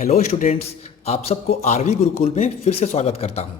Hello students, आप सबको RV Gurukul में फिर से स्वागत करता हूं।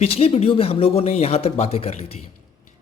पिछली वीडियो में हम लोगों ने यहाँ तक बातें कर ली थी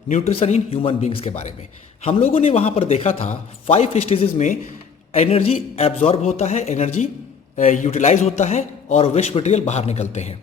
न्यूट्रिशन इन ह्यूमन बींग्स के बारे में। हम लोगों ने वहाँ पर देखा था 5 स्टेजेस में एनर्जी एब्जॉर्ब होता है, एनर्जी यूटिलाइज होता है और वेस्ट मटेरियल बाहर निकलते हैं।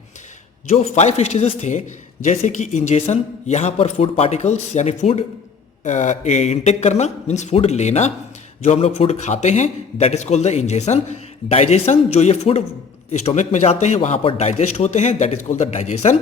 जो 5 स्टेजेस थे जैसे कि इंजेशन, यहाँ पर फूड पार्टिकल्स यानी फूड इनटेक करना मीन्स फूड लेना, जो हम लोग फूड खाते हैं that is called the ingestion. Digestion, जो ये फूड स्टोमक में जाते हैं वहाँ पर डाइजेस्ट होते हैं that is called the digestion.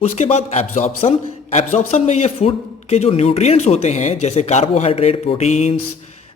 उसके बाद एब्जॉर्प्शन, एब्जॉर्प्शन में ये फूड के जो न्यूट्रिएंट्स होते हैं जैसे carbohydrate, proteins,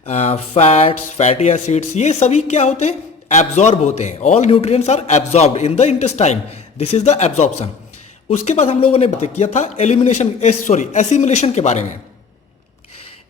fats, fatty acids, ये सभी क्या होते हैं, एब्जॉर्ब होते हैं। All nutrients are absorbed in the intestine, this is the absorption. उसके बाद हम लोगों ने बात किया था एसिमिलेशन के बारे में।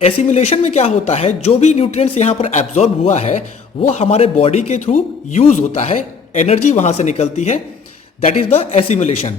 एसिमिलेशन में क्या होता है, जो भी न्यूट्रिएंट्स यहाँ पर एब्जॉर्ब हुआ है वो हमारे बॉडी के थ्रू यूज होता है, एनर्जी वहां से निकलती है, दैट इज द एसिमिलेशन।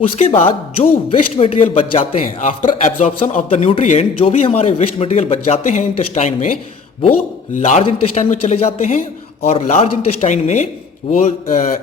उसके बाद जो वेस्ट मटेरियल बच जाते हैं after absorption of the nutrient, जो भी हमारे वेस्ट मटेरियल बच जाते हैं इंटेस्टाइन में, वो लार्ज इंटेस्टाइन में चले जाते हैं और लार्ज इंटेस्टाइन में वो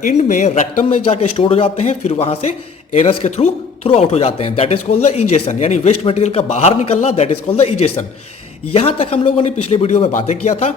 इंड में रेक्टम में जाके स्टोर हो जाते हैं, फिर वहां से एनस के थ्रू आउट हो जाते हैं, that is called the ingestion. यानी वेस्ट मटेरियल का बाहर निकलना, that is called the ingestion. यहां तक हम लोगों ने पिछले वीडियो में बातें किया था।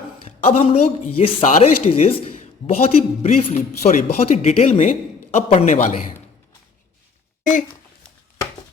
अब हम लोग ये सारे स्टेजेस बहुत ही डिटेल में अब पढ़ने वाले हैं।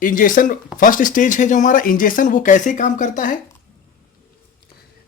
इंजेशन फर्स्ट स्टेज है जो हमारा इंजेशन, वो कैसे काम करता है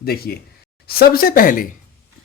देखिए। सबसे पहले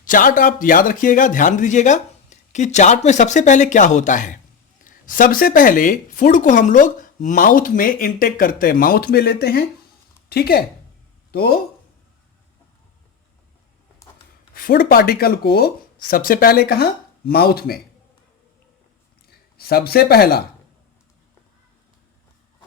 चार्ट आप याद रखिएगा, ध्यान दीजिएगा कि चार्ट में सबसे पहले क्या होता है। सबसे पहले फूड को हम लोग माउथ में इनटेक करते हैं, माउथ में लेते हैं, ठीक है। तो फूड पार्टिकल को सबसे पहले कहां, माउथ में। सबसे पहला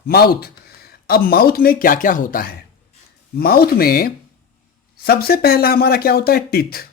माउथ। अब माउथ में क्या क्या होता है, माउथ में सबसे पहला हमारा क्या होता है, टीथ।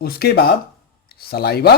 उसके बाद सलाइवा,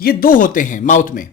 ये दो होते हैं माउथ में।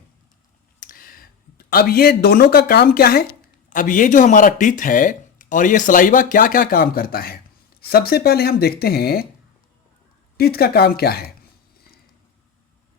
अब ये दोनों का काम क्या है, अब ये जो हमारा टीथ है और ये सलाइवा क्या क्या काम करता है। सबसे पहले हम देखते हैं टीथ का काम क्या है।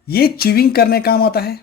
ये च्यूइंग करने काम आता है,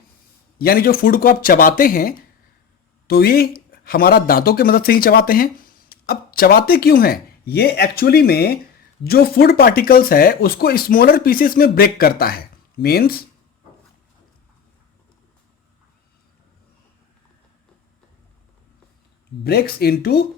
यानी जो फूड को आप चबाते हैं तो ये हमारा दांतों की मदद से ही चबाते हैं। अब चबाते क्यों हैं, ये एक्चुअली में जो फूड पार्टिकल्स है उसको स्मॉलर पीसेस में ब्रेक करता है, means breaks into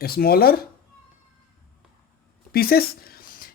smaller pieces.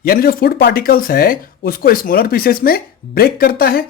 यानी जो फूड पार्टिकल्स है उसको स्मॉलर पीसेस में ब्रेक करता है।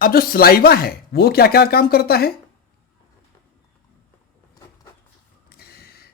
अब जो सलाइवा है वो क्या क्या काम करता है,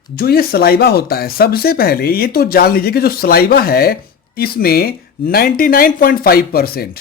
जो ये सलाइवा होता है, सबसे पहले ये तो जान लीजिए कि जो सलाइवा है इसमें 99.5%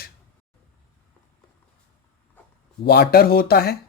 वाटर होता है,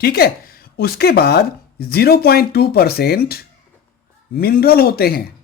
ठीक है। उसके बाद 0.2% मिनरल होते हैं।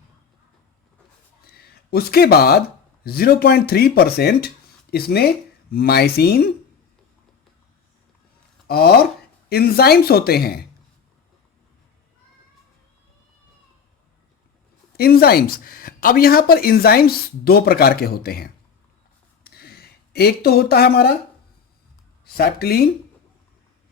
उसके बाद 0.3% इसमें माइसिन और एंजाइम्स होते हैं। एंजाइम्स, अब यहां पर एंजाइम्स दो प्रकार के होते हैं। एक तो होता है हमारा सैप्टिलीन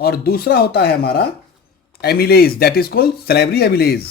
और दूसरा होता है हमारा amylase, that is called salivary amylase.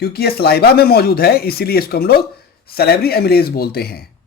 क्योंकि ये सलाइवा में मौजूद है इसीलिए इसको हम लोग सैलिवरी एमिलेज बोलते हैं,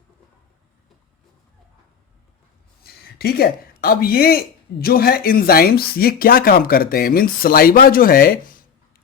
ठीक है। अब ये जो है एंजाइम्स, ये क्या काम करते हैं, मींस सलाइवा जो है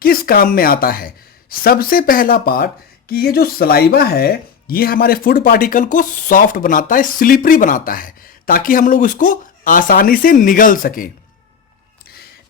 किस काम में आता है। सबसे पहला पार्ट कि ये जो सलाइवा है ये हमारे फूड पार्टिकल को सॉफ्ट बनाता है, स्लिपरी बनाता है, ताकि हम लोग उसको आसानी से निगल सके,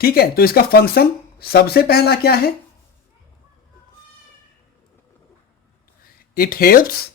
ठीक है। तो इसका फंक्शन सबसे पहला क्या है, it helps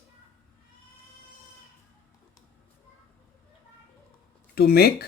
to make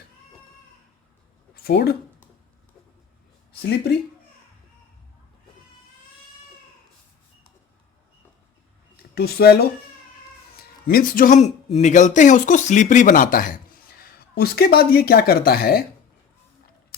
food slippery. To swallow means जो हम निगलते हैं उसको स्लिपरी बनाता है। उसके बाद ये क्या करता है,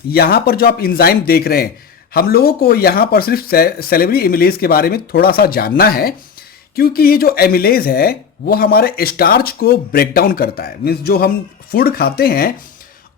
यहां पर जो आप इंजाइम देख रहे हैं, हम लोगों को यहां पर सिर्फ सेलेब्री एमिलेज के बारे में थोड़ा सा जानना है, क्योंकि ये जो एमिलेज है वो हमारे स्टार्च को ब्रेक डाउन करता है। मीन्स जो हम फूड खाते हैं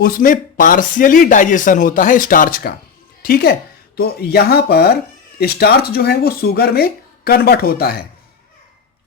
उसमें पार्शियली डाइजेशन होता है स्टार्च का, ठीक है। तो यहां पर स्टार्च जो है वो शुगर में कन्वर्ट होता है।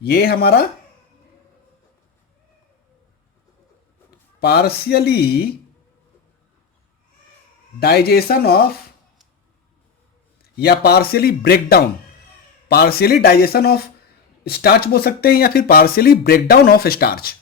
ये हमारा पार्शियली डाइजेशन ऑफ या partially breakdown, partially digestion of starch बोल सकते हैं या फिर partially breakdown of starch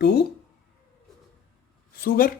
to sugar.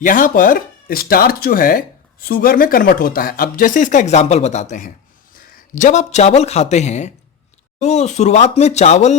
यहां पर स्टार्च जो है शुगर में कन्वर्ट होता है। अब जैसे इसका एग्जांपल बताते हैं, जब आप चावल खाते हैं तो शुरुआत में चावल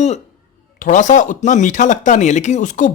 थोड़ा सा उतना मीठा लगता नहीं है, लेकिन उसको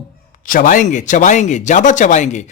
चबाएंगे चबाएंगे ज़्यादा चबाएंगे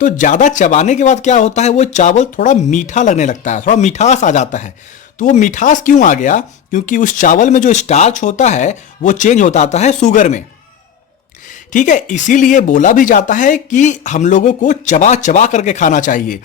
तो ज़्यादा चबाने के बाद क्या होता है, वो चावल थोड़ा मीठा लगने लगता है, थोड़ा मिठास आ जाता है। तो वो मिठास क्यों आ गया, क्योंकि उस चावल में जो स्टार्च होता है वो चेंज होता आता है शुगर में, ठीक है। इसीलिए बोला भी जाता है कि हम लोगों को चबा चबा करके खाना चाहिए।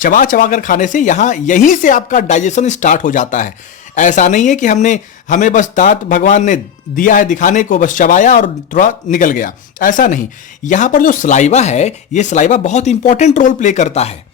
चबा चबा कर खाने से यहीं से आपका डाइजेशन स्टार्ट हो जाता है। ऐसा नहीं है कि हमें बस दांत भगवान ने दिया है दिखाने को, बस चबाया और थोड़ा निकल गया, ऐसा नहीं। यहां पर जो सलाइवा है, ये सलाइवा बहुत इंपॉर्टेंट रोल प्ले करता है।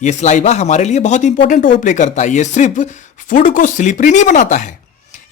ये सलाइवा हमारे लिए बहुत इंपॉर्टेंट रोल प्ले करता है। ये सिर्फ फूड को स्लिपरी नहीं बनाता है,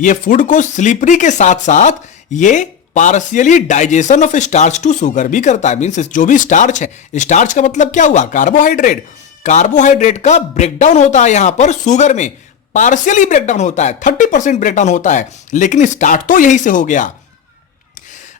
ये फूड को स्लिपरी के साथ साथ ये partially digestion of starch to sugar भी करता है। मीन्स जो भी स्टार्च है, स्टार्च का मतलब क्या हुआ, कार्बोहाइड्रेट। कार्बोहाइड्रेट का ब्रेकडाउन होता है यहां पर शुगर में, पार्शियली ब्रेकडाउन होता है, 30% ब्रेकडाउन होता है, लेकिन स्टार्ट तो यहीं से हो गया।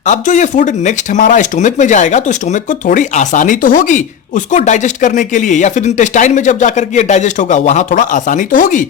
अब जो ये फूड नेक्स्ट हमारा स्टोमक में जाएगा तो स्टोमक को थोड़ी आसानी तो होगी उसको डाइजेस्ट करने के लिए, या फिर इंटेस्टाइन में जब जाकर के ये डाइजेस्ट होगा वहां थोड़ा आसानी तो होगी।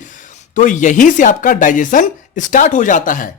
तो यहीं से आपका डाइजेशन स्टार्ट हो जाता है।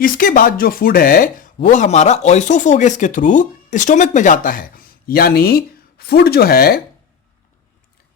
इसके बाद जो फूड है वो हमारा ओएसोफेगस के थ्रू स्टोमक में जाता है। यानी फूड जो है,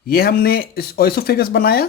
ये हमने इस ओएसोफेगस बनाया,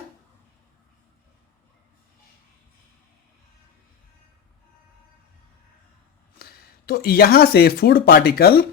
तो यहां से फूड पार्टिकल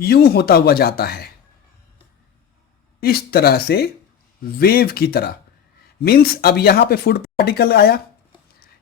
यूं होता हुआ जाता है इस तरह से, वेव की तरह। मींस अब यहां पे फूड पार्टिकल आया,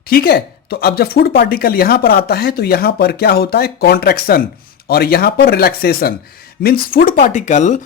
ठीक है। तो अब जब फूड पार्टिकल यहां पर आता है तो यहां पर क्या होता है, कॉन्ट्रैक्शन, और यहां पर रिलैक्सेशन। मींस फूड पार्टिकल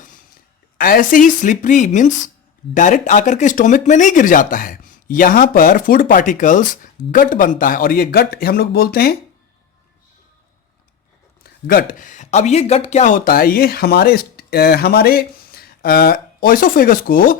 ऐसे ही स्लिपरी, मींस डायरेक्ट आकर के स्टोमक में नहीं गिर जाता है। यहां पर फूड पार्टिकल्स गट बनता है, और ये गट हम लोग बोलते हैं गट। अब ये गट क्या होता है, ये हमारे ओएसोफेगस को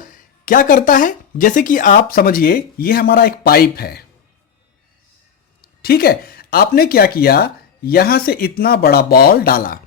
क्या करता है, जैसे कि आप समझिए ये हमारा एक पाइप है, ठीक है। आपने क्या किया, यहां से इतना बड़ा बॉल डाला।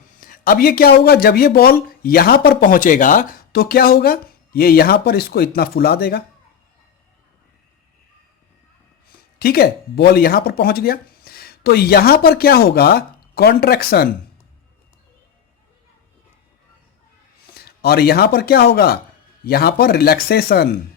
अब ये क्या होगा, जब ये बॉल यहां पर पहुंचेगा तो क्या होगा, ये यहां पर इसको इतना फुला देगा, ठीक है। बॉल यहां पर पहुंच गया तो यहां पर क्या होगा, कॉन्ट्रैक्शन, और यहां पर क्या होगा, यहां पर रिलैक्सेशन,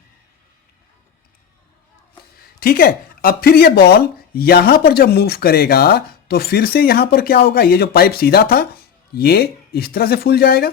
ठीक है। अब फिर ये बॉल यहां पर जब मूव करेगा तो फिर से यहां पर क्या होगा, ये जो पाइप सीधा था ये इस तरह से फूल जाएगा,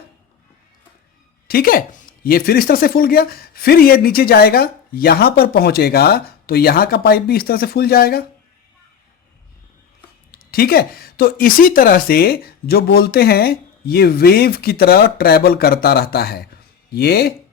ठीक है। ये फिर इस तरह से फूल गया, फिर ये नीचे जाएगा, यहां पर पहुंचेगा तो यहां का पाइप भी इस तरह से फूल जाएगा, ठीक है। तो इसी तरह से जो बोलते हैं ये वेव की तरह ट्रैवल करता रहता है, ये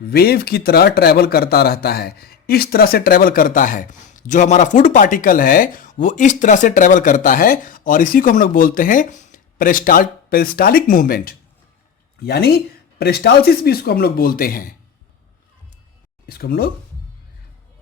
वेव की तरह ट्रैवल करता रहता है, इस तरह से ट्रैवल करता है। जो हमारा फूड पार्टिकल है वो इस तरह से ट्रैवल करता है, और इसी को हम लोग बोलते हैं पेरिस्टालिक मूवमेंट, यानी पेरिस्टालसिस भी इसको हम लोग बोलते हैं, इसको हम लोग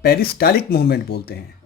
पेरिस्टालिक मूवमेंट बोलते हैं।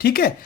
ठीक है,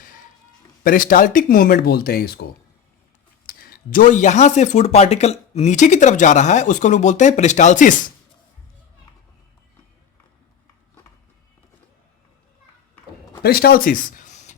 पेरिस्टाल्टिक मूवमेंट बोलते हैं इसको। जो यहां से फूड पार्टिकल नीचे की तरफ जा रहा है उसको हम लोग बोलते हैं पेरिस्टालसिस। पेरिस्टालसिस,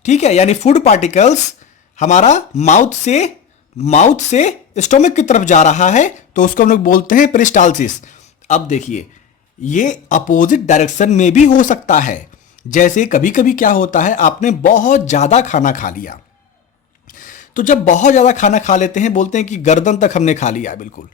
ठीक है। यानी फूड पार्टिकल्स हमारा माउथ से स्टोमक की तरफ जा रहा है तो उसको हम लोग बोलते हैं पेरिस्टालसिस। अब देखिए, ये अपोजिट डायरेक्शन में भी हो सकता है। जैसे कभी कभी क्या होता है, आपने बहुत ज़्यादा खाना खा लिया, तो जब बहुत ज़्यादा खाना खा लेते हैं, बोलते हैं कि गर्दन तक हमने खा लिया है बिल्कुल,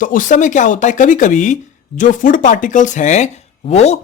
तो उस समय क्या होता है, कभी कभी जो फूड पार्टिकल्स हैं वो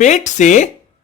पेट से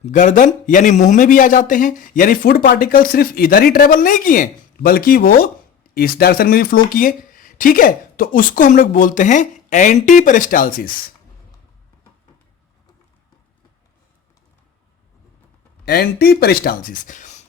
गर्दन यानी मुंह में भी आ जाते हैं। यानी फूड पार्टिकल्स सिर्फ इधर ही ट्रेवल नहीं किए, बल्कि वो इस डायरेक्शन में भी फ्लो किए। ठीक है, तो उसको हम लोग बोलते हैं एंटी पेरिस्टालसिस। एंटी पेरिस्टालसिस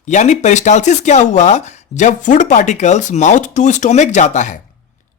यानी पेरिस्टालसिस क्या हुआ, जब food particles mouth to stomach जाता है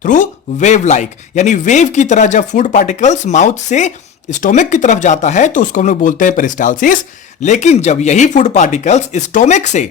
थ्रू वेव लाइक, यानी वेव की तरह जब फूड पार्टिकल्स माउथ से स्टोमक की तरफ जाता है तो उसको हम लोग बोलते हैं पेरिस्टालसिस। लेकिन जब यही फूड पार्टिकल्स स्टोमक से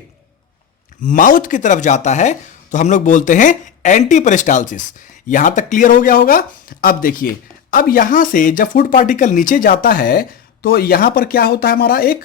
माउथ की तरफ जाता है तो हम लोग बोलते हैं एंटी पेरिस्टालसिस। यहां तक क्लियर हो गया होगा। अब देखिए, अब यहां से जब फूड पार्टिकल नीचे जाता है तो यहां पर क्या होता है, हमारा एक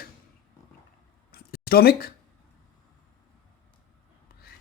स्टोमक।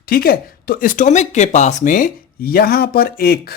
ठीक है, तो स्टोमक के पास में यहां पर एक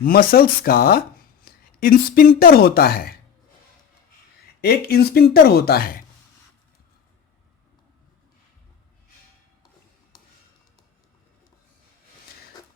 मसल्स का इंस्पिंक्टर होता है, एक इंस्पिंक्टर होता है।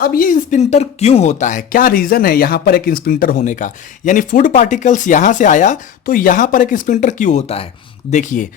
अब ये इंस्पिंक्टर क्यों होता है, क्या रीजन है यहां पर एक इंस्पिंक्टर होने का, यानी फूड पार्टिकल्स यहां से आया तो यहां पर एक इंस्पिंक्टर क्यों होता है। देखिए,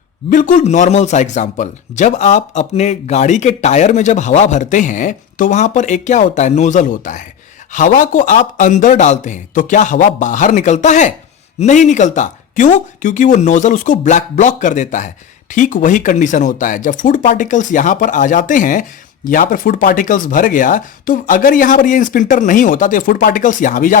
बिल्कुल नॉर्मल सा एग्जांपल, जब आप अपने गाड़ी के टायर में जब हवा भरते हैं तो वहां पर एक क्या होता है, नोजल होता है। हवा को आप अंदर डालते हैं तो क्या हवा बाहर निकलता है, नहीं निकलता। क्यों, क्योंकि वो नोजल उसको ब्लॉक कर देता है। ठीक वही कंडीशन होता है जब फूड पार्टिकल्स यहां पर आ जाते हैं, यहां पर फूड पार्टिकल्स भर गया, तो अगर यहां पर ये इंस्पिंक्टर नहीं होता तो ये फूड पार्टिकल्स यहां भी जा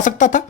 सकता था,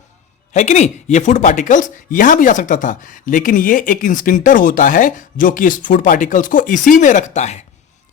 है कि नहीं, ये फूड पार्टिकल्स यहां भी जा सकता था। लेकिन ये एक इंस्पिंक्टर होता है जो कि इस फूड पार्टिकल्स को इसी में रखता है,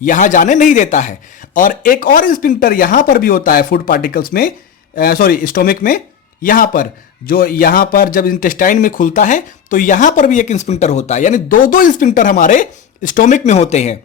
यहां जाने नहीं देता है। और एक और इंस्पिंक्टर यहां पर भी होता है फूड पार्टिकल्स में, सॉरी स्टोमक में, यहां पर जो यहां पर जब इंटेस्टाइन में खुलता है तो यहां पर भी एक इंस्पिंक्टर होता है। यानी दो दो इंस्पिंक्टर हमारे स्टोमक में होते हैं,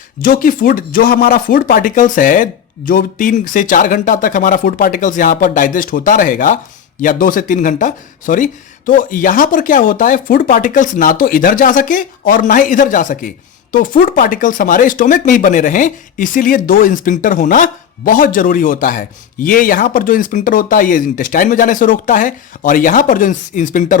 जो हमारा फूड पार्टिकल्स है, जो 3 से 4 घंटा तक हमारा फूड पार्टिकल्स यहां पर डाइजेस्ट होता रहेगा, या 2 से 3 घंटा, सॉरी। तो यहां पर क्या होता है, फूड पार्टिकल्स ना तो इधर जा सके और ना ही इधर जा सके, तो फूड पार्टिकल्स हमारे स्टोमक में ही बने रहें, इसीलिए दो इंस्पिंक्टर होना बहुत जरूरी होता है। ये यहां पर जो इंस्पिंक्टर होता है ये इंटेस्टाइन में जाने से रोकता है, और यहां पर जो इंस्पिंक्टर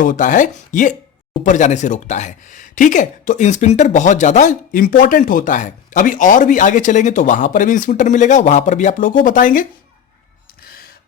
होता है ये ऊपर जाने से रोकता है। ठीक है, तो इंस्पिंक्टर बहुत ज्यादा इंपॉर्टेंट होता है। अभी और भी आगे चलेंगे तो वहां पर भी इंस्पिंक्टर मिलेगा, वहां पर भी आप लोगों को बताएंगे।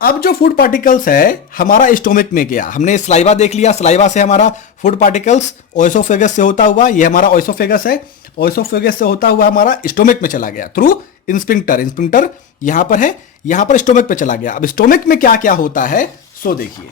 अब जो फूड पार्टिकल्स है हमारा स्टोमक में गया, हमने स्लाइवा देख लिया, स्लाइवा से हमारा फूड पार्टिकल्स ओएसोफेगस से होता हुआ, ये हमारा ओएसोफेगस है, ओएसोफेगस से होता हुआ हमारा स्टोमक में चला गया थ्रू इंस्पिंक्टर। इंस्पिंक्टर यहां पर है, यहां पर स्टोमक पे चला गया। अब स्टोमक में क्या क्या होता है, सो देखिए,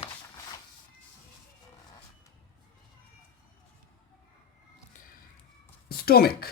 स्टोमक।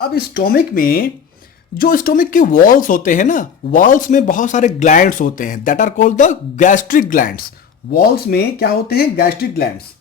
अब स्टोमक में जो स्टोमक के वॉल्स होते हैं ना, वॉल्स में बहुत सारे ग्लैंड्स होते हैं, that are called the gastric glands. Walls में क्या होते हैं, gastric glands.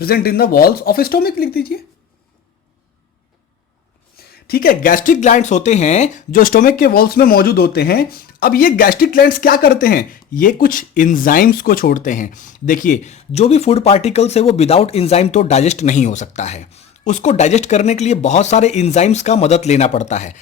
Present in the walls of stomach लिख दीजिए। ठीक है, गैस्ट्रिक ग्लैंड्स होते हैं जो स्टोमक के वॉल्स में मौजूद होते हैं। अब ये गैस्ट्रिक ग्लैंड्स क्या करते हैं, ये कुछ इंजाइम्स को छोड़ते हैं। देखिए, जो भी फूड पार्टिकल्स है वो विदाउट इंजाइम तो डाइजेस्ट नहीं हो सकता है, उसको डाइजेस्ट करने के लिए बहुत सारे इंजाइम्स का मदद लेना पड़ता है।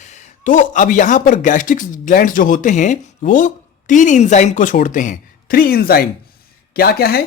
तो अब यहां पर गैस्ट्रिक ग्लैंड्स जो होते हैं वो 3 इंजाइम को छोड़ते हैं, 3 इंजाइम। क्या क्या है,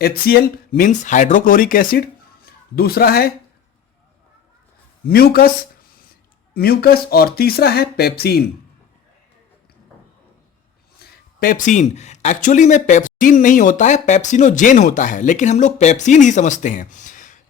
HCl मीन्स हाइड्रोक्लोरिक एसिड, दूसरा है म्यूकस, म्यूकस, और तीसरा है पेप्सिन। पेप्सिन एक्चुअली में पेप्सिन नहीं होता है, पेप्सिनोजेन होता है, लेकिन हम लोग पेप्सिन ही समझते हैं।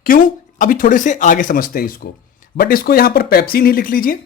क्यों, अभी थोड़े से आगे समझते हैं इसको, बट इसको यहां पर पेप्सिन ही लिख लीजिए।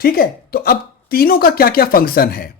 ठीक है, तो अब तीनों का क्या क्या फंक्शन है।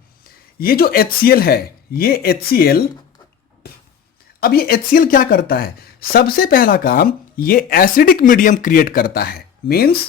ये जो HCl है, ये HCl, अब ये HCl क्या करता है, सबसे पहला काम ये एसिडिक मीडियम क्रिएट करता है। Means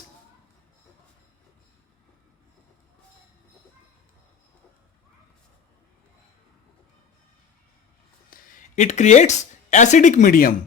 it creates acidic medium.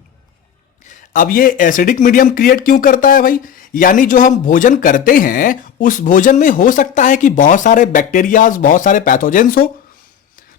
अब ये एसिडिक मीडियम क्रिएट क्यों करता है भाई? यानी जो हम भोजन करते हैं उस भोजन में हो सकता है कि बहुत सारे बैक्टीरियाज, बहुत सारे पैथोजेंस हो,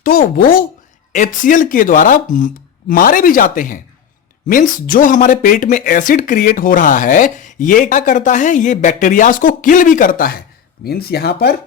तो वो HCl के द्वारा मारे भी जाते हैं। मींस जो हमारे पेट में एसिड क्रिएट हो रहा है ये क्या करता है? ये बैक्टीरियाज को किल भी करता है। मींस यहां पर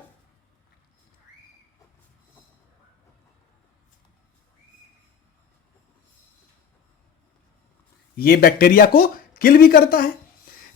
ये बैक्टीरिया को किल भी करता है,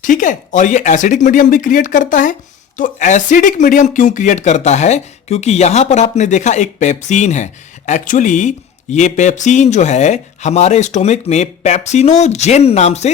ठीक है, और ये एसिडिक मीडियम भी क्रिएट करता है। तो एसिडिक मीडियम क्यों क्रिएट करता है? क्योंकि यहां पर आपने देखा एक पेप्सिन है। एक्चुअली ये पेप्सिन जो है हमारे स्टोमिक में पेप्सिनोजेन नाम से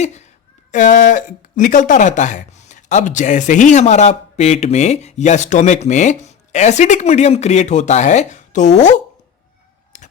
निकलता रहता है। अब जैसे ही हमारा पेट में या स्टोमिक में एसिडिक मीडियम क्रिएट होता है तो वो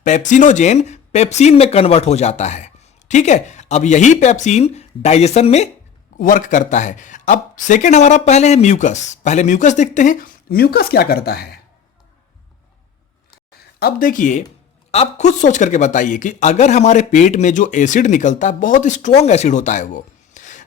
पेप्सिनोजेन पेप्सिन में कन्वर्ट हो जाता है, ठीक है। अब यही पेप्सिन डाइजेशन में वर्क करता है। अब सेकेंड हमारा पहले है म्यूकस। पहले म्यूकस देखते हैं, म्यूकस क्या करता है। अब देखिए, आप खुद सोच करके बताइए कि अगर हमारे पेट में जो एसिड निकलता है बहुत स्ट्रॉन्ग एसिड होता है, वो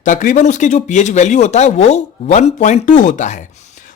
तकरीबन उसके जो पीएच वैल्यू होता है वो 1.2 होता है,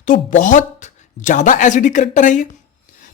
तो बहुत ज्यादा एसिडिक करेक्टर है ये।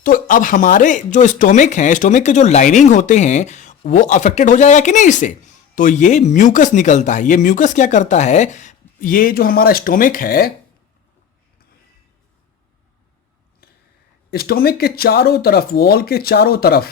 तो अब हमारे जो स्टोमिक है, स्टोमिक के जो लाइनिंग होते हैं वो अफेक्टेड हो जाएगा कि नहीं इससे? तो ये म्यूकस निकलता है। ये म्यूकस क्या करता है? ये जो हमारा स्टोमिक है, स्टोमिक के चारों तरफ, वॉल के चारों तरफ,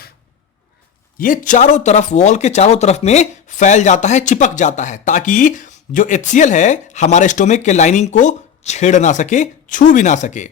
ये चारों तरफ, वॉल के चारों तरफ में फैल जाता है, चिपक जाता है, ताकि जो HCl है हमारे स्टोमिक के लाइनिंग को छेड़ ना सके, छू भी ना सके।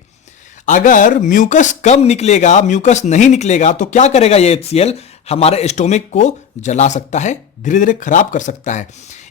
अगर म्यूकस कम निकलेगा, म्यूकस नहीं निकलेगा, तो क्या करेगा ये HCl? हमारे स्टोमिक को जला सकता है, धीरे धीरे खराब कर सकता है।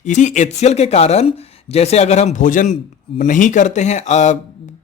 इसी HCl के कारण जैसे अगर हम भोजन नहीं करते हैं,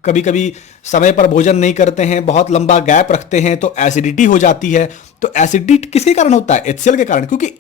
कभी कभी समय पर भोजन नहीं करते हैं, बहुत लंबा गैप रखते हैं, तो एसिडिटी हो जाती है। तो एसिडिटी किसके कारण होता है? HCl के कारण, क्योंकि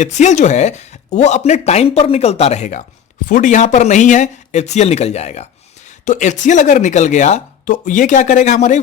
HCl जो है वो अपने टाइम पर निकलता रहेगा। फूड यहां पर नहीं है, HCl निकल जाएगा। तो HCl अगर निकल गया तो ये क्या करेगा? हमारे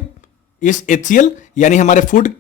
इस HCl यानी हमारे फूड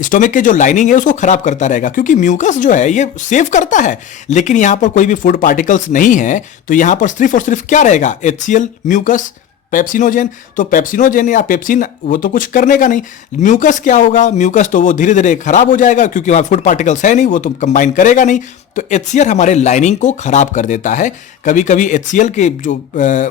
स्टोमिक के जो लाइनिंग है उसको खराब करता रहेगा, क्योंकि म्यूकस जो है ये सेव करता है, लेकिन यहां पर कोई भी फूड पार्टिकल्स नहीं है, तो यहां पर सिर्फ और सिर्फ क्या रहेगा? HCl, mucus, pepsinogen. तो पेप्सिनोजेन या पेप्सिन वो तो कुछ करने का नहीं। म्यूकस क्या होगा? म्यूकस तो वो धीरे धीरे खराब हो जाएगा, क्योंकि वहां फूड पार्टिकल्स है नहीं, वो तो कंबाइन करेगा नहीं। तो HCl हमारे लाइनिंग को खराब कर देता है। कभी कभी HCl के जो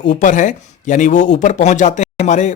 ऊपर है, यानी वो ऊपर पहुंच जाते हैं हमारे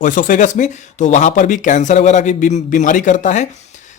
ओएसोफेगस में, तो वहां पर भी कैंसर वगैरह की बीमारी करता है।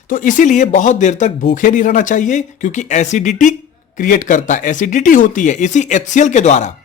तो इसीलिए बहुत देर तक भूखे नहीं रहना चाहिए, क्योंकि एसिडिटी क्रिएट करता है, एसिडिटी होती है इसी HCl के द्वारा।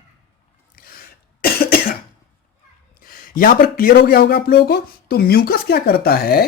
यहां पर क्लियर हो गया होगा आप लोगों को। तो म्यूकस क्या करता है?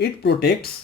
It protects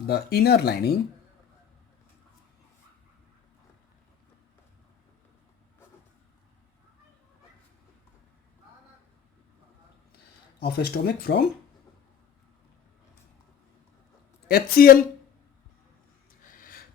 the inner lining of a stomach from HCl।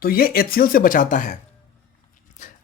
तो ये HCl से बचाता है।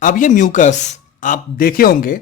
अब ये म्यूकस आप देखे होंगे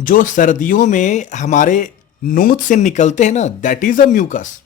जो सर्दियों में हमारे नोज से निकलते हैं ना, दैट इज अ म्यूकस।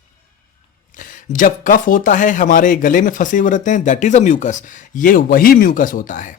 जब कफ होता है, हमारे गले में फंसे हुए रहते हैं, दैट इज अ म्यूकस। ये वही म्यूकस होता है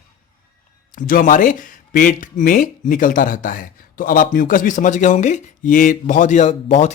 जो हमारे पेट में निकलता रहता है। तो अब आप म्यूकस भी समझ गए होंगे, ये बहुत ही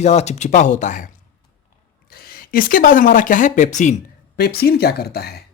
ज़्यादा चिपचिपा होता है। इसके बाद हमारा क्या है? पेप्सिन। पेप्सिन क्या करता है?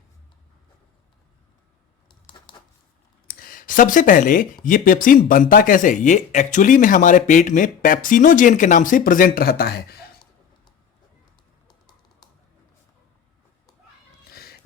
सबसे पहले ये पेप्सिन बनता कैसे? ये एक्चुअली में हमारे पेट में पेप्सिनोजेन के नाम से प्रेजेंट रहता है।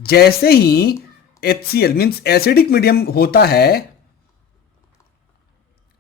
जैसे ही HCl मींस एसिडिक मीडियम होता है,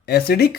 एसिडिक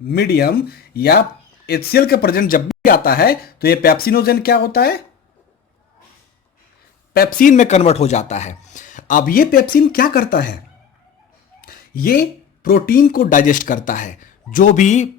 मीडियम या HCl का प्रेजेंट जब भी आता है तो ये पेप्सिनोजेन क्या होता है? पेप्सिन में कन्वर्ट हो जाता है। अब ये पेप्सिन क्या करता है? ये प्रोटीन को डाइजेस्ट करता है। जो भी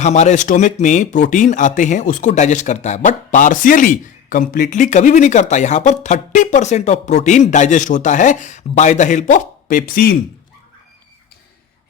हमारे स्टोमिक में प्रोटीन आते हैं उसको डाइजेस्ट करता है, बट पार्शियली, कंप्लीटली कभी भी नहीं करता। यहां पर 30% ऑफ प्रोटीन डाइजेस्ट होता है by the help of pepsin.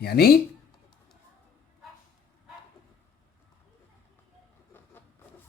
यानी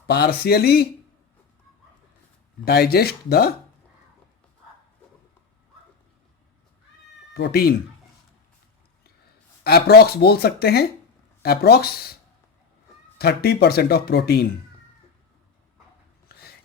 partially digest the protein. Approx बोल सकते हैं, अप्रॉक्स 30% ऑफ प्रोटीन,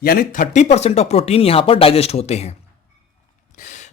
यानी 30% ऑफ प्रोटीन यहां पर डाइजेस्ट होते हैं।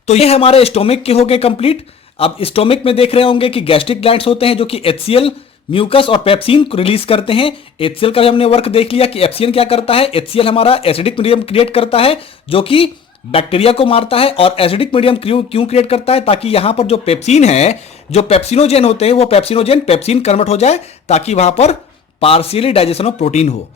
तो ये हमारे स्टोमिक के हो गए कंप्लीट। अब स्टोमिक में देख रहे होंगे कि गैस्ट्रिक ग्लैंड्स होते हैं जो कि HCl, म्यूकस और पेप्सिन को रिलीज करते हैं। HCl का भी हमने वर्क देख लिया कि एफसीएन क्या करता है। HCl हमारा एसिडिक मीडियम क्रिएट करता है जो कि बैक्टीरिया को मारता है। और एसिडिक मीडियम क्यों क्रिएट करता है? ताकि यहां पर जो पेप्सिन है, जो पेप्सिनोजेन होते हैं, वो पेप्सिनोजेन पेप्सिन कन्वर्ट हो जाए ताकि वहां पर पार्शियली डाइजेशन ऑफ प्रोटीन हो।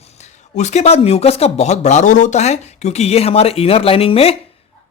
उसके बाद म्यूकस का बहुत बड़ा रोल होता है क्योंकि ये हमारे इनर लाइनिंग में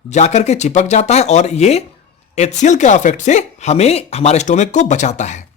जाकर के चिपक जाता है और ये HCl के इफेक्ट से हमें हमारे स्टोमक को बचाता है।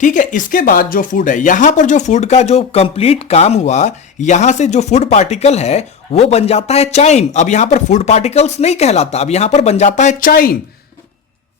ठीक है, इसके बाद जो फूड है, यहां पर जो फूड का जो कंप्लीट काम हुआ, यहां से जो फूड पार्टिकल है वो बन जाता है चाइम। अब यहां पर फूड पार्टिकल्स नहीं कहलाता, अब यहां पर बन जाता है चाइम।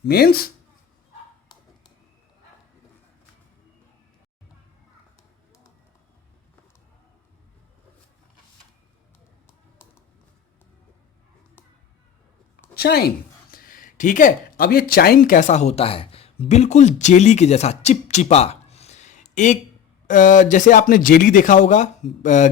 Means chyme. ठीक है, अब ये चाइम कैसा होता है? बिल्कुल जेली के जैसा, चिपचिपा। एक जैसे आपने जेली देखा होगा,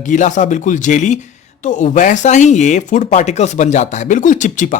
गीला सा बिल्कुल जेली, तो वैसा ही ये फूड पार्टिकल्स बन जाता है, बिल्कुल चिपचिपा।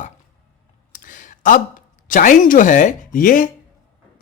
अब चाइम जो है ये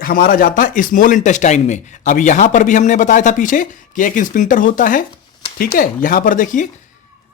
हमारा जाता है स्मॉल इंटेस्टाइन में। अब यहां पर भी हमने बताया था पीछे कि एक स्फिंक्टर होता है। ठीक है, यहां पर देखिए,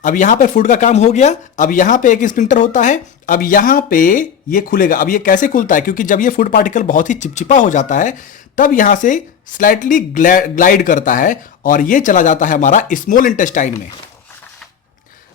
अब यहां पे फूड का काम हो गया। अब यहां पे एक स्फिंक्टर होता है, अब यहां पे ये खुलेगा। अब ये कैसे खुलता है? क्योंकि जब ये फूड पार्टिकल बहुत ही चिपचिपा हो जाता है तब यहां से स्लाइटली ग्लाइड करता है और ये चला जाता है हमारा स्मॉल इंटेस्टाइन में।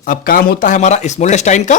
अब काम होता है हमारा स्मॉल इंटेस्टाइन का।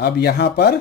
अब यहां पर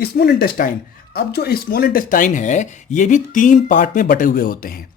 स्मॉल इंटेस्टाइन, अब जो स्मॉल इंटेस्टाइन है ये भी 3 पार्ट में बटे हुए होते हैं।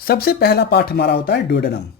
सबसे पहला पार्ट हमारा होता है डुओडेनम।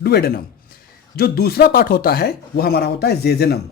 डुओडेनम। जो दूसरा पार्ट होता है वो हमारा होता है जेजेनम।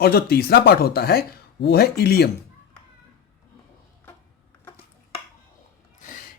और जो तीसरा पार्ट होता है वो है इलियम।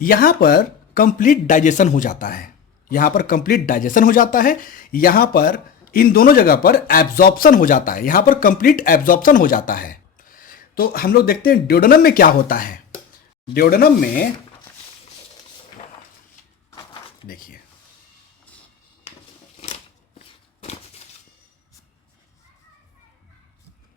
यहां पर कंप्लीट डाइजेशन हो जाता है, यहां पर कंप्लीट डाइजेशन हो जाता है। यहां पर इन दोनों जगह पर एब्जॉर्प्शन हो जाता है, यहां पर कंप्लीट एब्जॉर्प्शन हो जाता है। तो हम लोग देखते हैं ड्यूडेनम में क्या होता है। ड्यूडेनम में देखिए,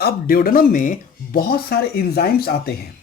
अब ड्यूडेनम में बहुत सारे एंजाइम्स आते हैं।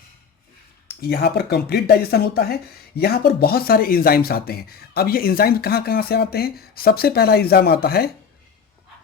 यहां पर कंप्लीट डाइजेशन होता है, यहां पर बहुत सारे एंजाइम्स आते हैं। अब ये एंजाइम्स कहां कहां से आते हैं? सबसे पहला एंजाइम आता है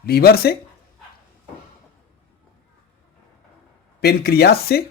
लीवर से, पेनक्रियास से,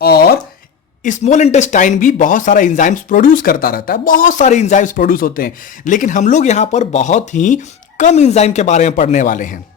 और स्मॉल इंटेस्टाइन भी बहुत सारा एंजाइम्स प्रोड्यूस करता रहता है। बहुत सारे एंजाइम्स प्रोड्यूस होते हैं, लेकिन हम लोग यहां पर बहुत ही कम एंजाइम के बारे में पढ़ने वाले हैं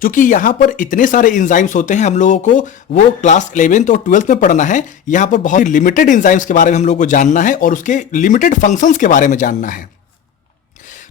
क्योंकि यहां पर इतने सारे एंजाइम्स होते हैं। हम लोगों को वो क्लास 11th और 12th में पढ़ना है। यहां पर बहुत लिमिटेड एंजाइम्स के बारे में हम लोगों को जानना है और उसके लिमिटेड फंक्शंस के बारे में जानना है।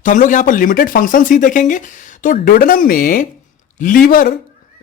तो हम लोग यहां पर लिमिटेड फंक्शंस ही देखेंगे। तो ड्यूडेनम में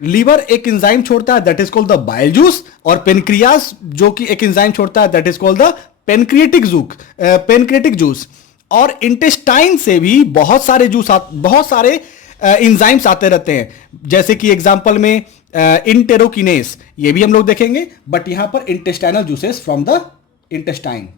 लीवर एक एंजाइम छोड़ता है, that is called the bile juice. और पेनक्रियास जो कि एक एंजाइम छोड़ता है, that is called the pancreatic juice. और इंटेस्टाइन से भी बहुत सारे एंजाइम्स आते रहते हैं, जैसे कि एग्जांपल में इंटेरोकिनेस, ये भी हम लोग देखेंगे। बट यहां पर intestinal juices from the intestine,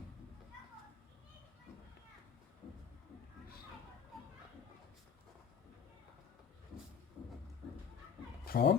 from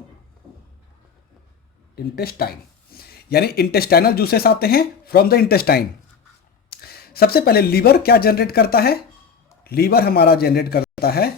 intestine, यानी इंटेस्टाइनल जूसेस आते हैं फ्रॉम द इंटेस्टाइन। सबसे पहले लीवर क्या जनरेट करता है? लीवर हमारा जनरेट करता है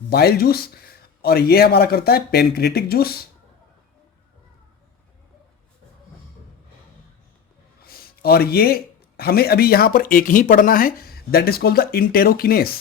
बाइल जूस, और ये हमारा करता है पेनक्रिएटिक जूस। और ये हमें अभी यहां पर एक ही पढ़ना है, that is called the enterokinase.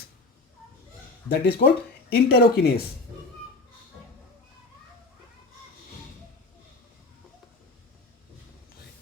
That is called enterokinase.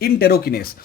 Enterokinase.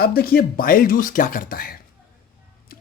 अब देखिए बाइल जूस क्या करता है,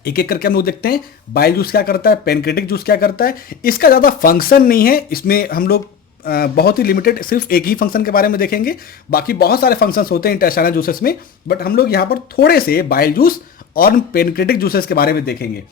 एक एक करके हम लोग देखते हैं। बाइल जूस क्या करता है, पैनक्रेटिक जूस क्या करता है। इसका ज़्यादा फंक्शन नहीं है, इसमें हम लोग बहुत ही लिमिटेड सिर्फ एक ही फंक्शन के बारे में देखेंगे। बाकी बहुत सारे फंक्शंस होते हैं इंटेस्टाइनल जूसेस में, बट हम लोग यहाँ पर थोड़े से बाइल जूस और पैनक्रेटिक जूसेस के बारे में देखेंगे।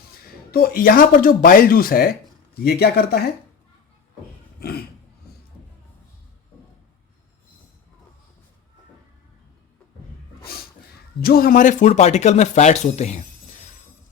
तो यहाँ पर जो बाइल जूस है ये क्या करता है, जो हमारे फूड पार्टिकल में फैट्स होते हैं,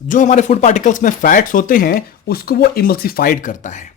जो हमारे फूड पार्टिकल्स में फैट्स होते हैं उसको वो इमल्सिफाइड करता है,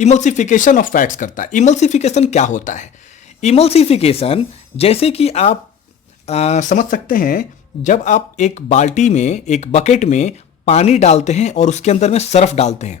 इमल्सिफिकेशन ऑफ फैट्स करता है। इमल्सिफिकेशन क्या होता है? इमल्सिफिकेशन जैसे कि आप समझ सकते हैं, जब आप एक बाल्टी में, एक बकेट में पानी डालते हैं और उसके अंदर में सर्फ डालते हैं,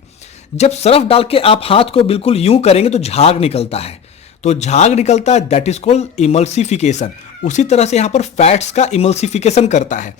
जब सर्फ डाल के आप हाथ को बिल्कुल यूं करेंगे तो झाग निकलता है, तो झाग निकलता है, दैट इज कॉल्ड इमल्सिफिकेशन। उसी तरह से यहां पर फैट्स का इमल्सिफिकेशन करता है।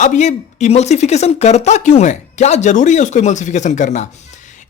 अब ये इमल्सिफिकेशन करता क्यों है, क्या जरूरी है उसको इमल्सिफिकेशन करना?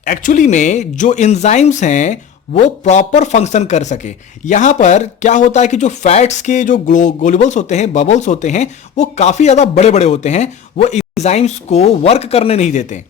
एक्चुअली में जो एंजाइम्स हैं वो प्रॉपर फंक्शन कर सके। यहां पर क्या होता है कि जो फैट्स के जो ग्लोबल्स होते हैं, बबल्स होते हैं, वो काफी ज्यादा बड़े बड़े होते हैं, वो एंजाइम्स को वर्क करने नहीं देते।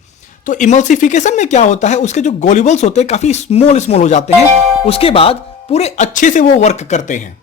तो इमल्सिफिकेशन में क्या होता है, उसके जो ग्लोबल्स होते हैं काफी स्मॉल स्मॉल हो जाते हैं, उसके बाद पूरे अच्छे से वो वर्क करते हैं।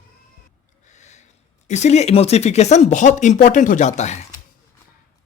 इसीलिए इमल्सिफिकेशन बहुत इंपॉर्टेंट हो जाता है।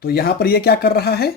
तो यहां पर ये क्या कर रहा है,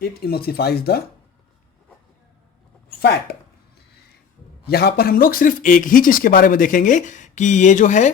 इट इमल्सिफाइज द फैट। यहां पर हम लोग सिर्फ एक ही चीज के बारे में देखेंगे कि ये जो है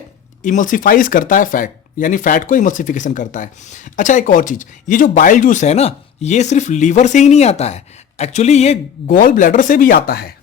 इमल्सिफाइज करता है फैट, यानी फैट को इमल्सिफिकेशन करता है। अच्छा, एक और चीज, ये जो बाइल जूस है ना, ये सिर्फ लीवर से ही नहीं आता है, एक्चुअली ये गॉल ब्लैडर से भी आता है।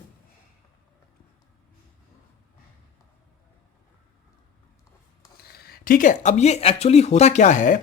ठीक है, अब ये एक्चुअली होता क्या है,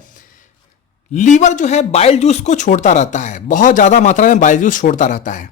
लीवर जो है बाइल जूस को छोड़ता रहता है, बहुत ज्यादा मात्रा में बाइल जूस छोड़ता रहता है।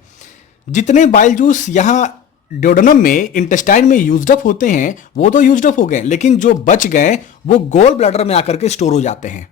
जितने बाइल जूस यहां ड्यूडेनम में, इंटेस्टाइन में यूज्ड अप होते हैं वो तो यूज्ड अप हो गए, लेकिन जो बच गए वो गोल ब्लैडर में आकर के स्टोर हो जाते हैं।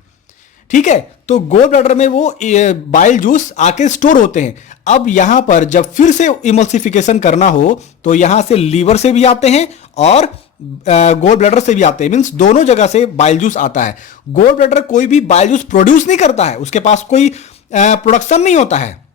ठीक है, तो गोल ब्लैडर में वो बाइल जूस आके स्टोर होते हैं। अब यहां पर जब फिर से इमल्सिफिकेशन करना हो तो यहां से लीवर से भी आते हैं और गोल ब्लैडर से भी आते हैं, मींस दोनों जगह से बाइल जूस आता है। गोल ब्लैडर कोई भी बाइल जूस प्रोड्यूस नहीं करता है, उसके पास कोई प्रोडक्शन नहीं होता है,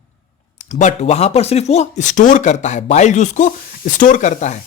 बट वहां पर सिर्फ वो स्टोर करता है, बाइल जूस को स्टोर करता है।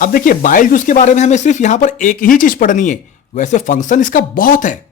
अब देखिए बाइल जूस के बारे में हमें सिर्फ यहां पर एक ही चीज पढ़नी है, वैसे फंक्शन इसका बहुत है,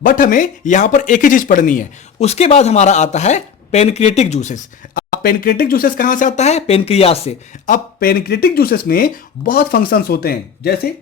बट हमें यहां पर एक ही चीज पढ़नी है। उसके बाद हमारा आता है पेनक्रिएटिक जूसेस। अब पेनक्रिएटिक जूसेस कहां से आता है, पेनक्रियाज से। अब पेनक्रिएटिक जूसेस में बहुत फंक्शंस होते हैं, जैसे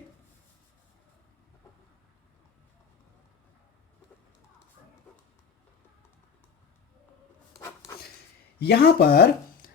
यहां पर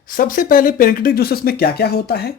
सबसे पहले पेनक्रिएटिक जूसेस में क्या क्या होता है,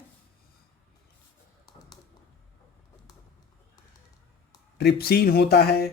ट्रिप्सिन होता है,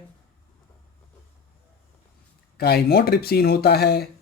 काइमोट्रिप्सिन होता है,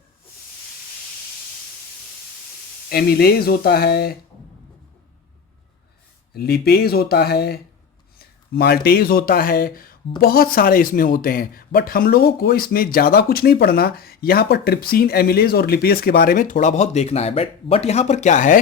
एमिलेज होता है, लिपेज होता है, माल्टेज होता है, बहुत सारे इसमें होते हैं, बट हम लोगों को इसमें ज़्यादा कुछ नहीं पढ़ना। यहाँ पर ट्रिप्सिन, एमिलेज और लिपेज के बारे में थोड़ा बहुत देखना है, बट यहाँ पर क्या है,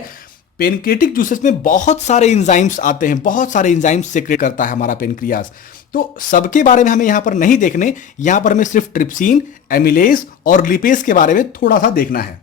पेनक्रिएटिक जूसेस में बहुत सारे एंजाइम्स आते हैं, बहुत सारे एंजाइम्स सेक्रेट करता है हमारा पेनक्रियाज। तो सबके बारे में हमें यहाँ पर नहीं देखने, यहाँ पर हमें सिर्फ ट्रिप्सिन, एमिलेज और लिपेज के बारे में थोड़ा सा देखना है।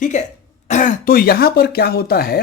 ठीक है, तो यहाँ पर क्या होता है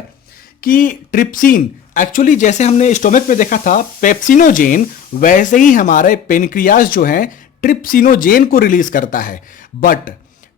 कि ट्रिप्सिन एक्चुअली जैसे हमने स्टोमक में देखा था पेप्सिनोजेन, वैसे ही हमारे पेनक्रियाज जो है ट्रिप्सिनोजेन को रिलीज करता है। बट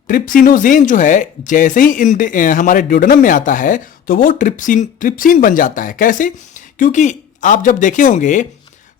ट्रिप्सिनोजेन जो है जैसे ही हमारे ड्यूडेनम में आता है तो वो ट्रिप्सिन बन जाता है। कैसे? क्योंकि आप जब देखे होंगे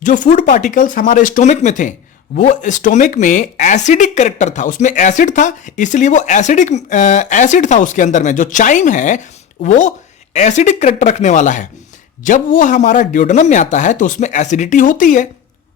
जो फूड पार्टिकल्स हमारे स्टोमक में थे वो स्टोमक में एसिडिक कैरेक्टर था, उसमें एसिड था, इसलिए वो एसिड था उसके अंदर में, जो चाइम है वो एसिडिक कैरेक्टर रखने वाला है। जब वो हमारा ड्यूडेनम में आता है तो उसमें एसिडिटी होती है,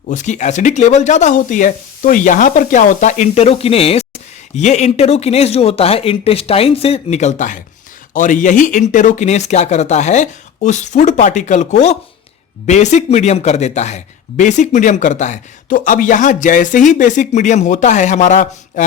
उसकी एसिडिक लेवल ज्यादा होती है। तो यहां पर क्या होता है, इंटेरोकिनेस, ये इंटेरोकिनेस जो होता है इंटेस्टाइन से निकलता है, और यही इंटेरोकिनेस क्या करता है, उस फूड पार्टिकल को बेसिक मीडियम कर देता है, बेसिक मीडियम करता है। तो अब यहां जैसे ही बेसिक मीडियम होता है हमारा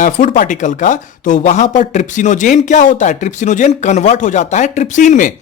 फूड पार्टिकल का, तो वहां पर ट्रिप्सिनोजेन क्या होता है, ट्रिप्सिनोजेन कन्वर्ट हो जाता है ट्रिप्सिन में,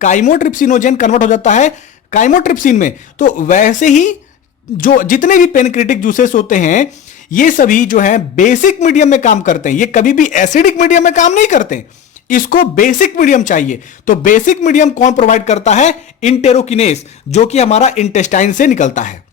काइमोट्रिप्सिनोजेन कन्वर्ट हो जाता है काइमोट्रिप्सिन में। तो वैसे ही जो जितने भी पेनक्रेटिक जूसेस होते हैं ये सभी जो है बेसिक मीडियम में काम करते हैं, ये कभी भी एसिडिक मीडियम में काम नहीं करते, इसको बेसिक मीडियम चाहिए। तो बेसिक मीडियम कौन प्रोवाइड करता है, इंटेरोकिनेस, जो कि हमारा इंटेस्टाइन से निकलता है।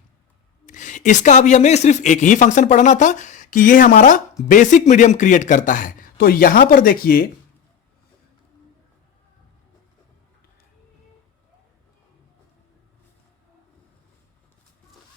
इसका अभी हमें सिर्फ एक ही फंक्शन पढ़ना था कि ये हमारा बेसिक मीडियम क्रिएट करता है। तो यहां पर देखिए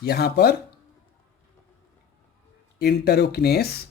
यहां पर इंटेरोकिनेस